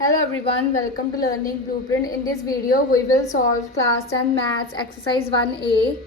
Hello everyone, welcome to Learning Blueprint. In this video, we will solve class 10 maths exercise 1A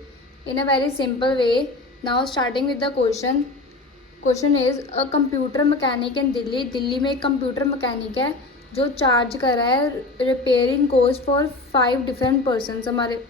in a very simple way. Now starting with the question. Question is a computer mechanic in Delhi. Delhi में एक computer mechanic है जो charge कर रहा है repairing cost for 5 different persons. हमारे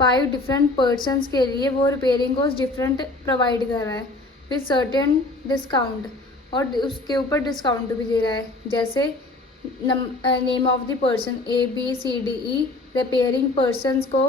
5 different persons के लिए वो रिपेयरिंग कॉस्ट डिफरेंट प्रोवाइड कर रहा है विथ सर्टेन डिस्काउंट, और उसके ऊपर डिस्काउंट भी दे रहा है. जैसे name of the person ABCDE. Repairing persons को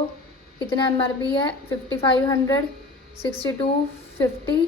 कितना MRP है 5500, 6250.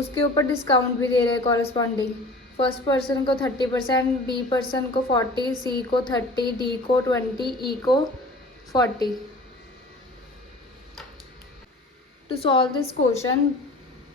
उसके ऊपर डिस्काउंट भी दे रहे हैं कॉरस्पॉन्डिंग. फर्स्ट पर्सन को 30%, बी पर्सन को 40, सी को 30, डी को 20, ई को 40. To solve this question,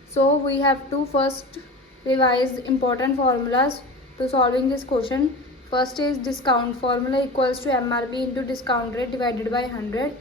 so we have to first revise important formulas to solving this question. First is discount formula equals to MRP into discount rate divided by 100.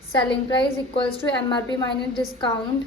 Selling price equals to MRP minus discount.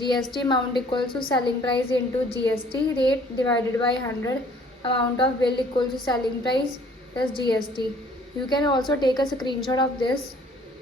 GST amount equals to selling price into GST rate divided by 100. Amount of bill equals to selling price plus GST. You can also take a screenshot of this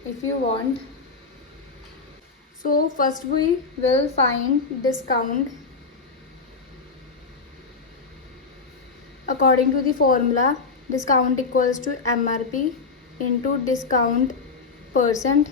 if you want. So first we will find discount. According to the formula, discount equals to MRP into discount percent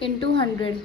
into 100.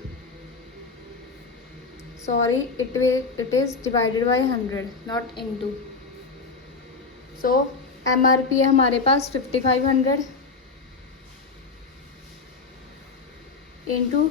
Sorry, it is divided by 100, not into. So MRP है हमारे पास 5500 into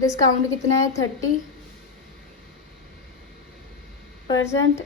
discount कितना है 30%.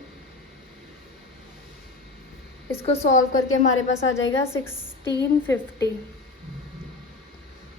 इसको solve करके हमारे पास आ जाएगा 1650.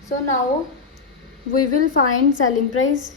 So now we will find selling price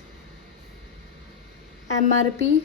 MRP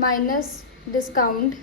minus discount.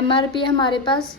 MRP हमारे पास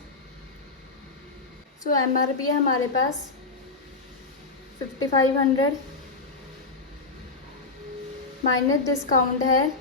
MRP है हमारे पास 5500 माइनस डिस्काउंट है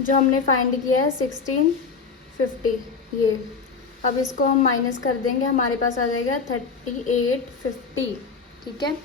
जो हमने फाइंड किया है 1650. ये अब इसको हम माइनस कर देंगे, हमारे पास आ जाएगा 3850. ठीक है.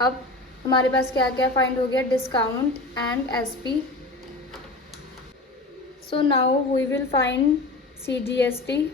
अब हमारे पास क्या क्या फाइंड हो गया, discount and SP. So now we will find CGST.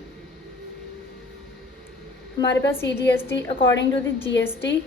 हमारे पास CGST according to the GST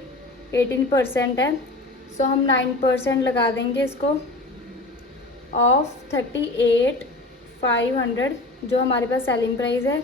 18% है. सो हम 9% लगा देंगे इसको ऑफ 38,500 जो हमारे पास सेलिंग प्राइस है,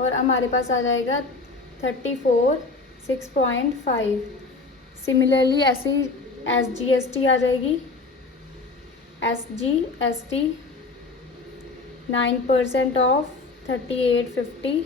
और हमारे पास आ जाएगा 34,6.5. सिमिलरली ऐसी SGST आ जाएगी. SGST 9% of 3850,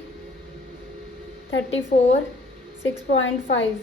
34,6.5.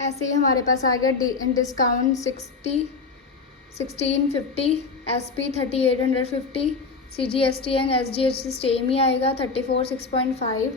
ऐसे ही हमारे पास आ गया discount 1650, SP 3850, CGST and SGST same ही आएगा 34,6.5.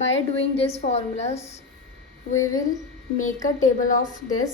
By doing this formulas we will make a table of this.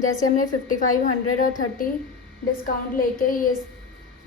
जैसे हमने 5500 और 30 डिस्काउंट लेके ये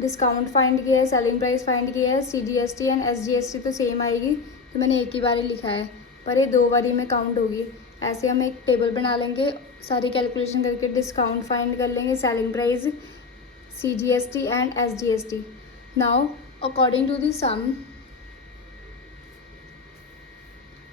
डिस्काउंट फाइंड किया है, सेलिंग प्राइस फाइंड किया है. CGST एंड SGST तो सेम आएगी, तो मैंने एक ही बार लिखा है, पर ये 2 बारी में काउंट होगी. ऐसे हम एक टेबल बना लेंगे, सारी कैलकुलेशन करके डिस्काउंट फाइंड कर लेंगे, selling price, CGST and SGST. Now according to the sum,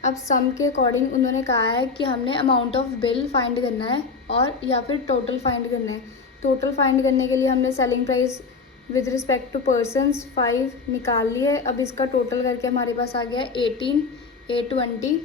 अब सम के अकॉर्डिंग उन्होंने कहा है कि हमने अमाउंट ऑफ बिल फाइंड करना है और या फिर टोटल फाइंड करना है. टोटल फाइंड करने के लिए हमने selling price with respect to persons 5 निकाल लिए. अब इसका टोटल करके हमारे पास आ गया 18,820,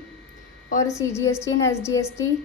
और CGST एंड SGST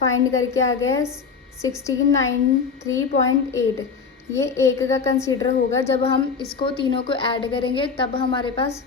फाइंड करके आ गया 1693.8. ये एक का कंसीडर होगा, जब हम इसको तीनों को ऐड करेंगे तब हमारे पास,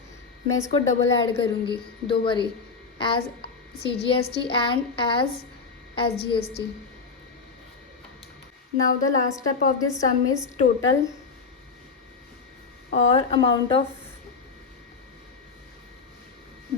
मैं इसको डबल ऐड करूँगी 2 बारी, as CGST and as SGST. Now the last step of this sum is total or amount of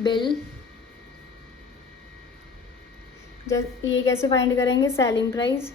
bill ये कैसे फाइंड करेंगे, selling price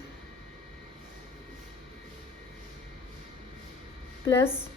plus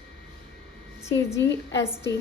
CGST।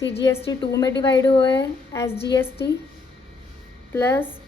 CGST 2 में डिवाइड हुआ है, SGST प्लस,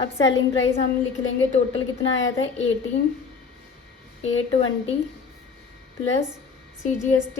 अब सेलिंग प्राइस हम लिख लेंगे, टोटल कितना आया था 18,820 प्लस CGST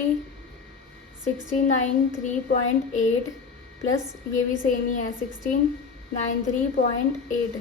1693.8 प्लस ये भी सेम ही है 1693.8।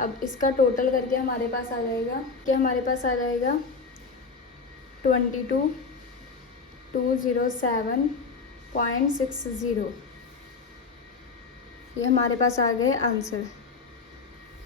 अब इसका टोटल करके हमारे पास आ जाएगा, क्या हमारे पास आ जाएगा 22,207.60। ये हमारे पास आ गए आंसर।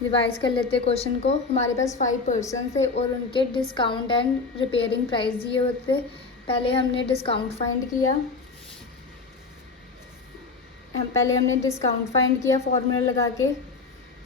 रिवाइज कर लेते हैं क्वेश्चन को। हमारे पास 5 पर्सन थे और उनके डिस्काउंट एंड रिपेयरिंग प्राइस दिए होते। पहले हमने डिस्काउंट फाइंड किया फॉर्मूला लगा के,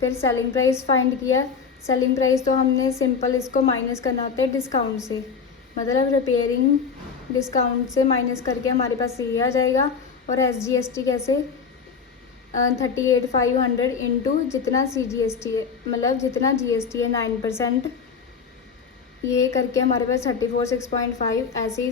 फिर सेलिंग प्राइस फाइंड किया। सेलिंग प्राइस तो हमने सिंपल इसको माइनस करना होता है डिस्काउंट से, मतलब रिपेयरिंग डिस्काउंट से माइनस करके हमारे पास ये आ जाएगा। और SGST कैसे 38,500 इंटू जितना CGST है, मतलब जितना GST है 9%, ये करके हमारे पास 34,650। ऐसे ही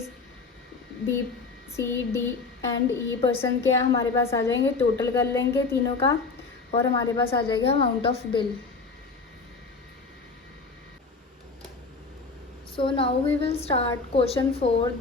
BCD एंड E पर्सन के हमारे पास आ जाएंगे। टोटल कर लेंगे तीनों का और हमारे पास आ जाएगा amount of bill. So now we will start question 4।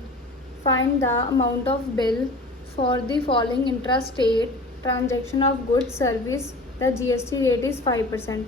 Find the amount of bill for the following intrastate transaction of goods service, the GST rate is 5%।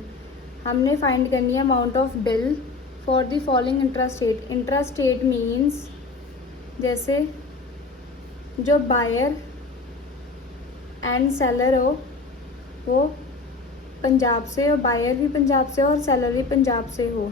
हमने फाइंड करनी है amount of bill for the following intrastate. Intrastate means जैसे जो buyer and seller हो वो पंजाब से हो, buyer भी पंजाब से हो और सेलर भी पंजाब से हो,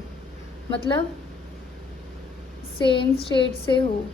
मतलब सेम स्टेट से हो।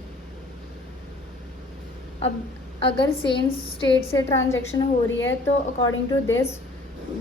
अब अगर सेम स्टेट से ट्रांजैक्शन हो रही है तो according to this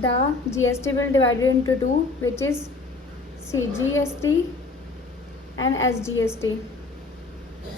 the GST will divided into 2 which is CGST and SGST।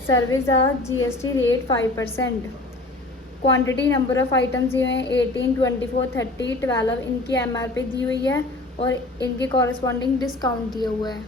Service the GST rate 5%। Quantity number of items दिए हुए हैं 18, 24, 30, 12। इनकी MRP दी हुई है और इनके कॉरस्पॉन्डिंग डिस्काउंट दिया हुआ है।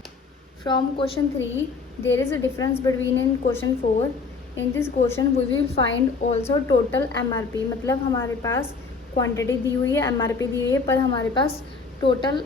From question 3 there is a difference between in question 4। In this question we will find also total MRP, मतलब हमारे पास क्वांटिटी दी हुई है, MRP दी हुई है, पर हमारे पास टोटल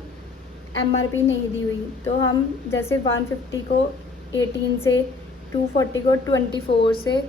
MRP नहीं दी हुई। तो हम जैसे 150 को 18 से, 240 को 24 से,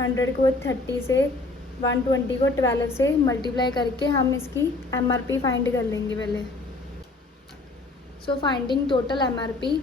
100 को 30 से, 120 को 12 से मल्टीप्लाई करके हम इसकी MRP फाइंड कर लेंगे पहले। So finding total MRP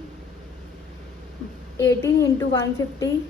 18 into 150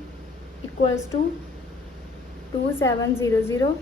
equals to 2700,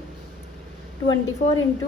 24 into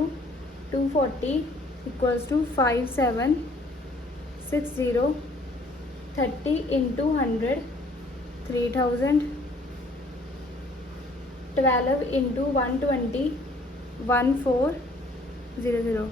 240 equals to 5760, 30 into 100 3000, 12 into 120 1400।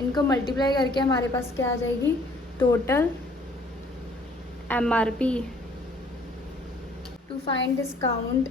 इनको मल्टीप्लाई करके हमारे पास क्या आ जाएगी, total MRP। To find discount,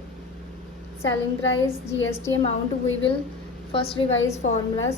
selling price, GST amount, we will first revise formulas.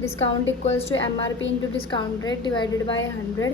Discount equals to MRP into discount rate divided by 100.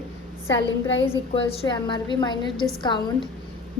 Selling price equals to MRP minus discount.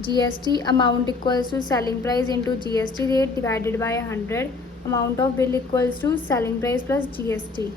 GST amount equals to selling price into GST rate divided by 100. Amount of bill equals to selling price plus GST.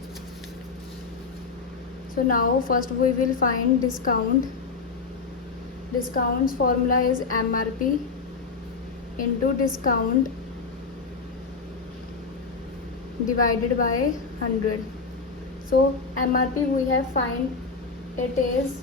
So now first we will find discount. Discount's formula is MRP into discount divided by 100. So MRP we have find it is,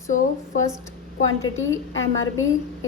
so first quantity MRP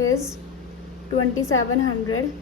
is 2700।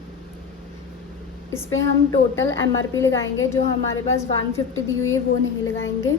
इस पे हम total MRP लगाएंगे, जो हमारे पास 150 दी हुई है वो नहीं लगाएंगे।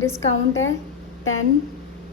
डिस्काउंट है 10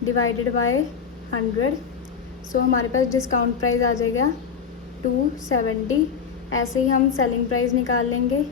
डिवाइडेड बाय 100। सो हमारे पास डिस्काउंट प्राइस आ जाएगा 270। ऐसे ही हम सेलिंग प्राइस निकाल लेंगे।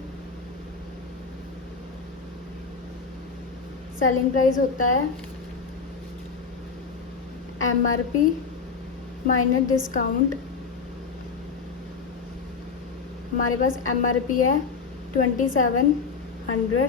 सेलिंग प्राइस होता है MRP माइनस डिस्काउंट। हमारे पास MRP है 2700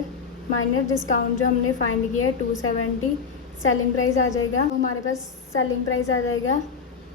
माइनस डिस्काउंट जो हमने फाइंड किया है 270, सेलिंग प्राइस आ जाएगा, तो हमारे पास सेलिंग प्राइस आ जाएगा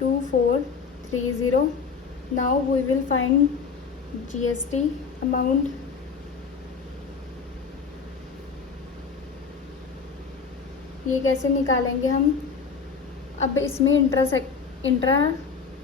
2430। Now we will find GST amount. ये कैसे निकालेंगे हम? अब इसमें इंट्रा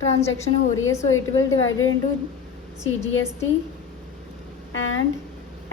ट्रांजैक्शन हो रही है, so it will divided into CGST and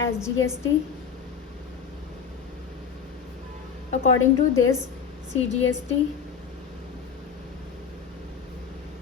SGST। According to this CGST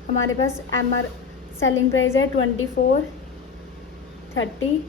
हमारे पास सेलिंग प्राइस है 2430,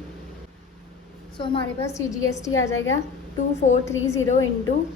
सो हमारे पास CGST आ जाएगा 2430 इंटू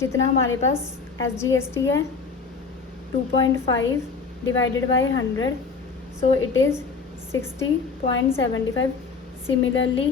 जितना हमारे पास SGST है 2.5 divided by 100, so it is 60.75। Similarly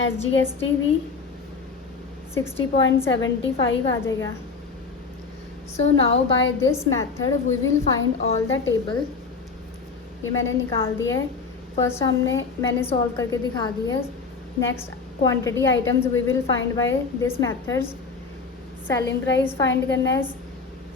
SGST भी 60.75 आ जाएगा। So now by this method we will find all the table. ये मैंने निकाल दिया है, फर्स्ट मैंने सॉल्व करके दिखा दिया है। Next quantity items we will find by this methods. Selling price find करना है,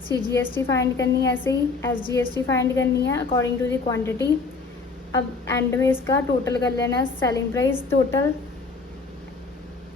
CGST फाइंड करनी है, ऐसे ही SGST फाइंड करनी है अकॉर्डिंग टू द क्वांटिटी। अब एंड में इसका टोटल कर लेना है, selling price total,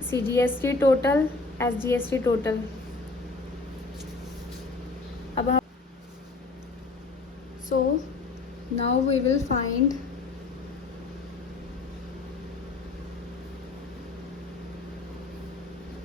CGST total, SGST total. अब हम so now we will find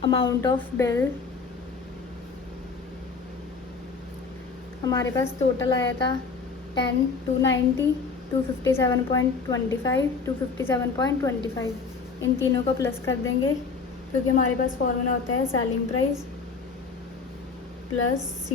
amount of bill. हमारे पास टोटल आया था 10, 290, 257.25, 257.25। इन तीनों को प्लस कर देंगे क्योंकि हमारे पास फॉर्मूला होता है सेलिंग प्राइस प्लस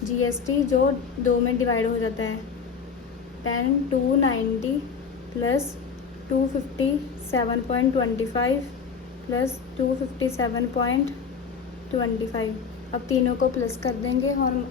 GST जो 2 में डिवाइड हो जाता है। 10, 290 प्लस 257.25 प्लस 257.25। अब तीनों को प्लस कर देंगे और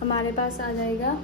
हमारे पास आ जाएगा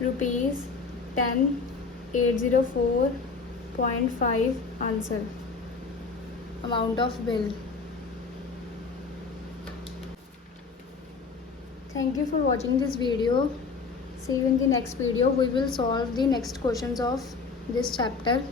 ₹10,804.5 answer, amount of bill. Thank you for watching this video. See you in the next video. We will solve the next questions of this chapter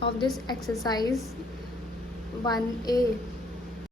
of this exercise 1A.